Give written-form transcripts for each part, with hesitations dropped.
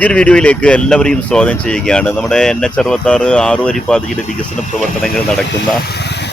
പുതിയൊരു വീഡിയോയിലേക്ക് എല്ലാവരെയും സ്വാഗതം ചെയ്യുകയാണ്. നമ്മുടെ NH66 ആറുവരി പാതയുടെ വികസന പ്രവർത്തനങ്ങൾ നടക്കുന്ന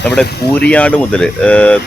നമ്മുടെ കൂരിയാട് മുതൽ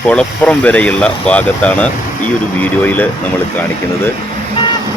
കൊളപ്പുറം വരെയുള്ള ഭാഗത്താണ് ഈ ഒരു വീഡിയോയിൽ നമ്മൾ കാണിക്കുന്നത്.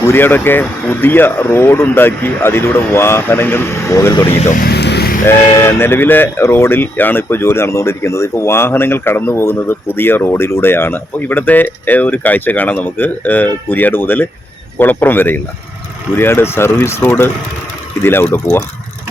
കൂരിയാടൊക്കെ പുതിയ റോഡുണ്ടാക്കി അതിലൂടെ വാഹനങ്ങൾ പോകൽ തുടങ്ങിയിട്ടോ. നിലവിലെ റോഡിൽ ആണ് ഇപ്പോൾ ജോലി നടന്നുകൊണ്ടിരിക്കുന്നത്. ഇപ്പോൾ വാഹനങ്ങൾ കടന്നു പോകുന്നത് പുതിയ റോഡിലൂടെയാണ്. അപ്പോൾ ഇവിടുത്തെ ഒരു കാഴ്ച കാണാൻ നമുക്ക് കൂരിയാട് മുതൽ കൊളപ്പുറം വരെയുള്ള കൂരിയാട് സർവീസ് റോഡ് ഇതിലാവട്ടെ പോവാം.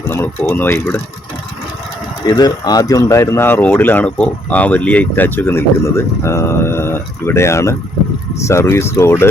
നമ്മൾ പോകുന്ന വഴിയിലൂടെ ഇത് ആദ്യം ഉണ്ടായിരുന്ന ആ റോഡിലാണ് ഇപ്പോൾ ആ വലിയ ഇറ്റാച്ചൊക്കെ നിൽക്കുന്നത്. ഇവിടെയാണ് സർവീസ് റോഡ്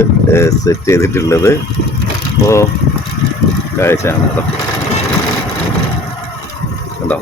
സെറ്റ് ചെയ്തിട്ടുള്ളത്. അപ്പോൾ കാഴ്ചയാണ് കേട്ടോ. കണ്ടോ,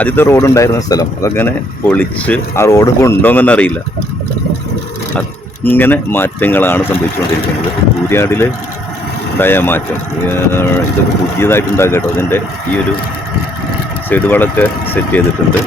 ആദ്യത്തെ റോഡ് ഉണ്ടായിരുന്ന സ്ഥലം അതങ്ങനെ പൊളിച്ച് ആ റോഡ് ഇപ്പോൾ ഉണ്ടോയെന്ന് തന്നെ അറിയില്ല. ഇങ്ങനെ മാറ്റങ്ങളാണ് സംഭവിച്ചുകൊണ്ടിരിക്കുന്നത്. കൂരിയാടിൽ ഉണ്ടായ മാറ്റം ഇതൊക്കെ പുതിയതായിട്ടുണ്ടാകും കേട്ടോ. അതിൻ്റെ ഈ ഒരു സൈഡ് വളൊക്കെ സെറ്റ് ചെയ്തിട്ടുണ്ട്.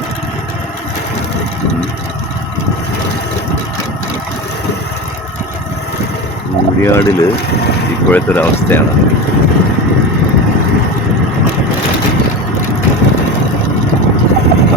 കൂരിയാടിൽ ഇപ്പോഴത്തെ ഒരവസ്ഥയാണ്.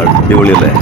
അടിപൊളിയല്ലേ?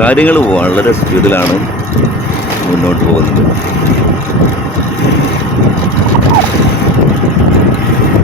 കാര്യങ്ങൾ വളരെ സ്പീഡിലാണ് മുന്നോട്ട് പോകുന്നത്.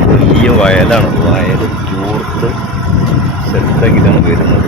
വലിയ വയലാണ്, വയൽ ചോർത്ത് സെറ്റാക്കിയിട്ടാണ് വരുന്നത്.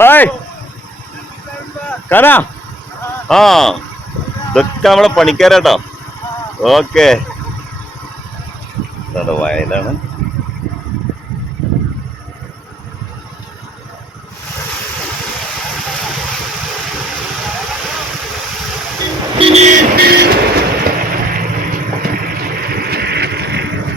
ഹായ് കാനാ, ഇതൊക്കെ നമ്മളെ പണിക്കാരാട്ടോ. ഓക്കെ, വയലാണ്.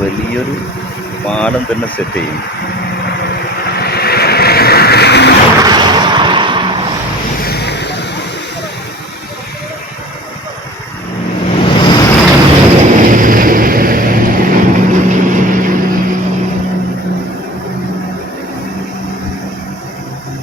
വലിയൊരു പാലം തന്നെ സെറ്റ് ചെയ്യും.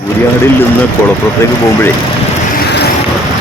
കൂരിയാടിൽ നിന്ന് കൊളപ്പുറത്തേക്ക് പോകുമ്പോഴേ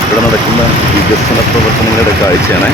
ഇവിടെ നടക്കുന്ന വികസന പ്രവർത്തനങ്ങളുടെ കാഴ്ചയാണ്.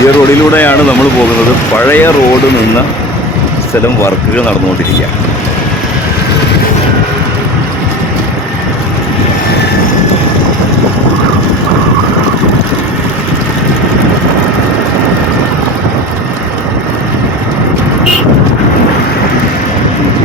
പുതിയ റോഡിലൂടെയാണ് നമ്മൾ പോകുന്നത്. പഴയ റോഡ് നിന്ന സ്ഥലം വർക്കുകൾ നടന്നുകൊണ്ടിരിക്കുക.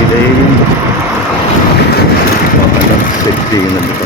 ഇതിലെയും സെറ്റ് ചെയ്യുന്നുണ്ട്.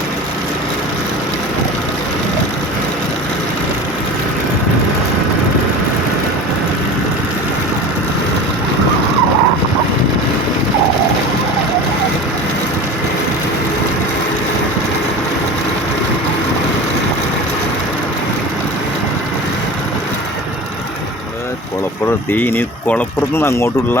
കുളപ്പുറം എത്തി. ഇനി കുളപ്പുറത്ത് നിന്ന് അങ്ങോട്ടുള്ള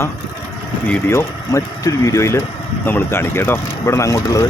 വീഡിയോ മറ്റൊരു വീഡിയോയിൽ നമ്മൾ കാണിക്കാം കേട്ടോ. ഇവിടെ നിന്ന് അങ്ങോട്ടുള്ളത്